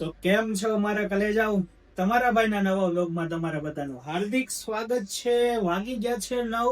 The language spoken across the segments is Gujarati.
તો કેમ છો મારા કલેજાઓ? તમારા ભાઈના નવા વ્લોગમાં તમારા બધાનું હાર્દિક સ્વાગત છે. વાગી ગયા છે 9.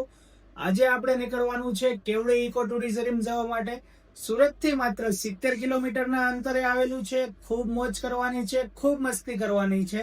આજે આપણે નીકળવાનું છે કેવડી ઇકો ટુરિઝમ જવા માટે. સુરતથી માત્ર 70 કિલોમીટરના અંતરે આવેલું છે. ખૂબ મોજ કરવાની છે, ખૂબ મસ્તી કરવાની છે.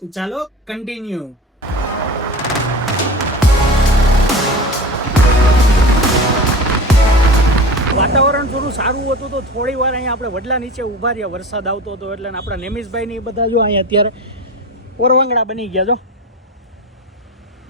તો ચાલો કન્ટિન્યુ. વાતાવરણ થોડું સારું હતું તો થોડી વાર અહીંયા આપણે વડલા નીચે ઊભા રહ્યા. વરસાદ આવતો હતો એટલે આપણા નેમિશભાઈ ની બધા જો અહીંયા અત્યારે ઓરવાંગડા બની ગયા. જો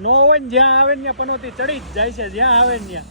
નો હોય ને જ્યાં આવે ને ત્યાં પનોતી ચડી જ જાય છે. જ્યાં આવે ને ત્યાં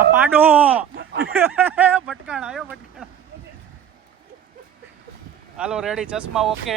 આ પાડો ભટકાણ આવ્યો ભટકાણ. હાલો રેડી. ચશ્મા ઓકે,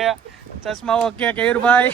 ચશ્મા ઓકે. કેયુરભાઈ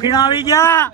ફીણા આવી ગયા.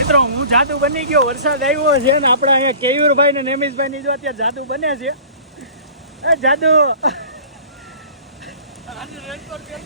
મિત્રો હું જાદુ બની ગયો. વરસાદ આવ્યો છે ને આપણે અહીંયા કેયુરભાઈ ને નેમિશભાઈ ની જો અત્યારે જાદુ બને છે. એ જાદુ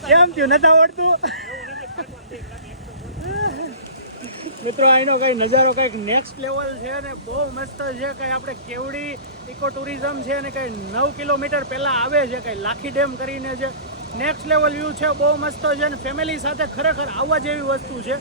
કેમ થયું? નથી આવડતું? મિત્રો અહીંનો કઈ નજારો કઈક નેક્સ્ટ લેવલ છે ને બહુ મસ્ત છે. કઈ આપણે કેવડી ઇકો ટુરિઝમ છે ને કઈ 9 કિલોમીટર પહેલા આવે છે. કઈ લાખી ડેમ કરીને છે. નેક્સ્ટ લેવલ વ્યૂ છે, બહુ મસ્ત છે ને ફેમિલી સાથે ખરેખર આવવા જેવી વસ્તુ છે.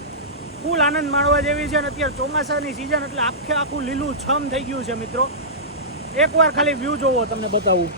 ફૂલ આનંદ માણવા જેવી છે. અને અત્યારે ચોમાસાની સિઝન એટલે આખું લીલું છમ થઈ ગયું છે. મિત્રો એકવાર ખાલી વ્યૂ જોવો, તમને બતાવું.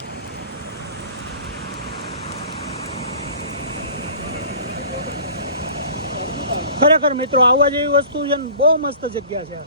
ખરેખર મિત્રો આવવા જેવી વસ્તુ છે ને બહુ મસ્ત જગ્યા છે.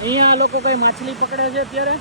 અહીંયા લોકો કઈ માછલી પકડે છે અત્યારે.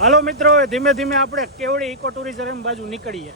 હાલો મિત્રો, ધીમે ધીમે આપણે કેવડી ઇકો ટુરિઝમ બાજુ નીકળીએ.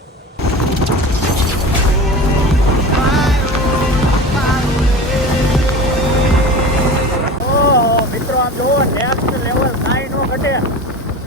ઓહો મિત્રો આમ જોવો, નેક્સ્ટ લેવલ કાંઈ નો ઘટે.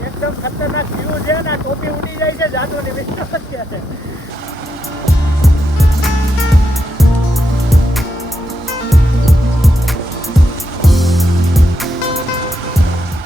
એકદમ ખતરનાક વ્યૂ છે ને ટોપી ઉડી જાય છે. જાદુની વિસ્તાર છે.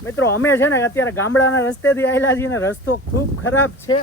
મિત્રો અમે છે ને અત્યારે ગામડાના રસ્તેથી આવેલા છીએ ને રસ્તો ખૂબ ખરાબ છે.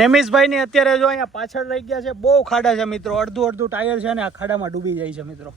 નેમિશભાઈ ની અત્યારે જો અહીંયા પાછળ રહી ગયા છે. બહુ ખાડા છે મિત્રો. અડધું ટાયર છે ને આ ખાડામાં ડૂબી જાય છે મિત્રો.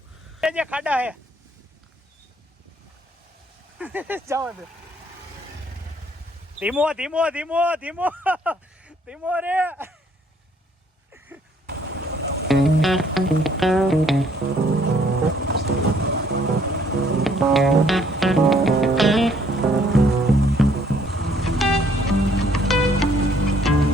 જે ખાડા હે જાઓ દે. ધીમો ધીમો ધીમો ધીમો ધીમો રે.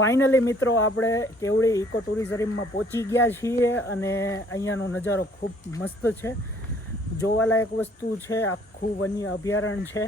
ફાઇનલી મિત્રો આપણે કેવડી ઇકો ટુરિઝમમાં પહોંચી ગયા છીએ અને અહીંયાનો નજારો ખૂબ મસ્ત છે. જોવાલાયક વસ્તુ છે. આખું વન્ય અભયારણ્ય છે.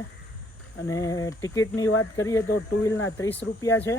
અને ટિકિટની વાત કરીએ તો 2 વ્હીલના 30 રૂપિયા છે,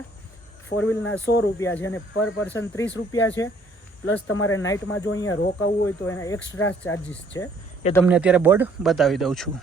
4 વ્હીલના 100 રૂપિયા છે અને પર પર્સન 30 રૂપિયા છે. પ્લસ તમારે નાઇટમાં જો અહીંયા રોકાવું હોય તો એના એક્સ્ટ્રા ચાર્જીસ છે. એ તમને અત્યારે બોર્ડ બતાવી દઉં છું.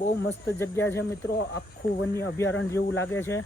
બહુ મસ્ત જગ્યા છે મિત્રો. આખું વન્ય અભયારણ્ય જેવું લાગે છે.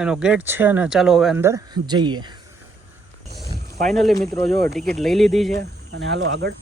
એનો ગેટ છે ને ચાલો હવે અંદર જઈએ. ફાઇનલી મિત્રો જો ટિકિટ લઈ લીધી છે અને હાલો આગળ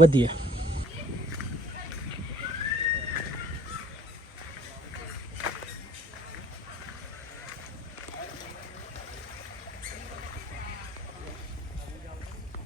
વધીએ.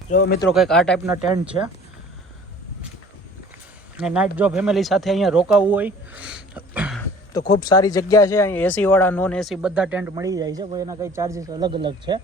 જો મિત્રો કંઈક આ ટાઈપના ટેન્ટ છે. નાઇટ જો ફેમિલી સાથે અહીંયા રોકાવું હોય તો ખૂબ સારી જગ્યા છે. અહીંયા એસીવાળા, નોન એસી બધા ટેન્ટ મળી જાય છે. પણ એના કંઈ ચાર્જીસ અલગ અલગ છે.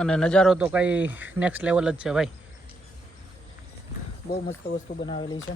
અને નજારો તો કંઈ નેક્સ્ટ લેવલ જ છે ભાઈ. બહુ મસ્ત વસ્તુ બનાવેલી છે.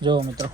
જો મિત્રો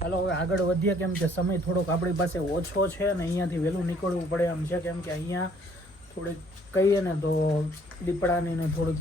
ચાલો હવે આગળ વધીએ. કેમ કે સમય થોડોક આપણી પાસે ઓછો છે અને અહીંયાથી વહેલું નીકળવું પડે એમ છે. કેમ કે અહીંયા થોડીક કહીએ ને તો દીપડાની ને થોડુંક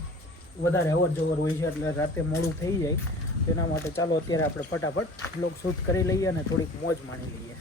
વધારે અવર જવર હોય છે એટલે રાતે મોડું થઈ જાય. તેના માટે ચાલો અત્યારે આપણે ફટાફટ બ્લોગ શૂટ કરી લઈએ અને થોડીક મોજ માણી લઈએ.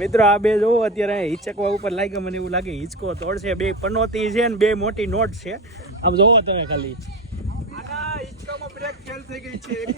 મિત્રો આ બે જોવો અત્યારે હિચકવા ઉપર લાગે, મને એવું લાગે હિચકો તોડશે. બે પનોતી છે ને બે મોટી નોટ છે. આમ જોવો તમે ખાલી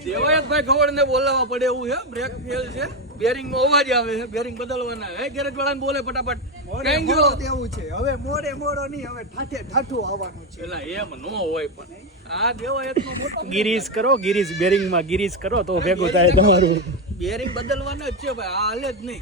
દેવાયતભાઈ ગવડને બોલાવવા પડે એવું છે. બ્રેક ફેલ છે, બેરિંગ નો અવાજ આવે છે, બેરિંગ બદલવાના. હે ગેરેજ વાળાને બોલે ફટાફટ કઈ ગયો દેવું છે. હવે મોડો નહીં, હવે ઠાઠું આવવાનું છે. પેલા એમ નો હોય પણ આ દેવાયતનો મોટો ગિરીશ કરો, ગિરીશ બેરિંગમાં ગિરીશ કરો તો ભેગું થાય તમારું. બેરિંગ બદલવાના જ છે ભાઈ, આ હાલે જ નહીં.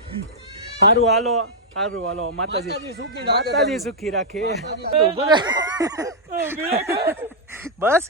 સારું હાલો, સારું હાલો. માતાજી સુખી રાખે. બસ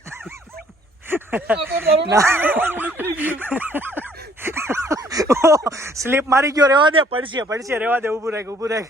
સ્લીપ મારી ગયો. રેવા દે, પડશે રેવા દે. ઊભું રાખ.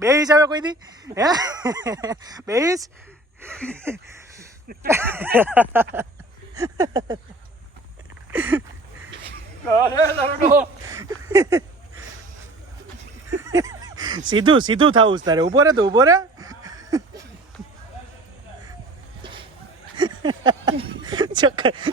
બેહીશ હવે કોઈ દી? હે બેહીશ? સીધું થાવું તારે. ઉભો રે,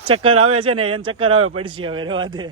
ચક્કર આવે છે ને, એને ચક્કર આવે. પડશે હવે, રેવા દે.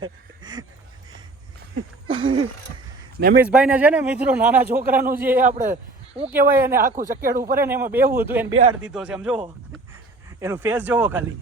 નમીશભાઈ ને છે ને મિત્રો, નાના છોકરાનું જે આપણે શું કહેવાય એને, આખું ચકેડું પડે ને એમાં બેહવું હતું, એને બેહાડ દીધો છે. આમ જોવો એનું ફેસ જોવો ખાલી.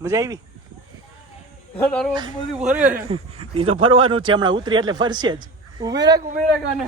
મજા આવી? બધું ભરે એ તો ફરવાનું છે, હમણાં ઉતરી એટલે ફરશે જ. ઉભી રાખ આને.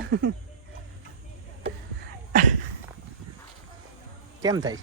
કેમ થાય?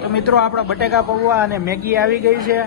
તો મિત્રો આપણા બટેકા પૌવા અને મેગી આવી ગઈ છે,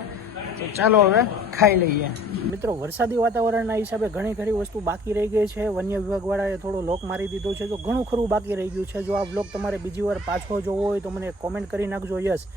તો ચાલો હવે ખાઈ લઈએ. મિત્રો વરસાદી વાતાવરણના હિસાબે ઘણી ખરી વસ્તુ બાકી રહી ગઈ છે. વન્ય વિભાગવાળાએ થોડો લોક મારી દીધો છે, તો ઘણું ખરું બાકી રહી ગયું છે. જો આ બ્લોગ તમારે બીજી વાર પાછો જોવો હોય તો મને કોમેન્ટ કરી નાખજો યસ.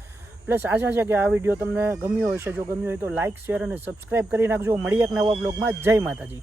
પ્લસ આશા છે કે આ વિડીયો તમને ગમ્યો હશે. જો ગમ્યો હોય તો લાઇક, શેર અને સબસ્ક્રાઈબ કરી નાખજો. મળીએ એક નવા બ્લોગમાં. જય માતાજી.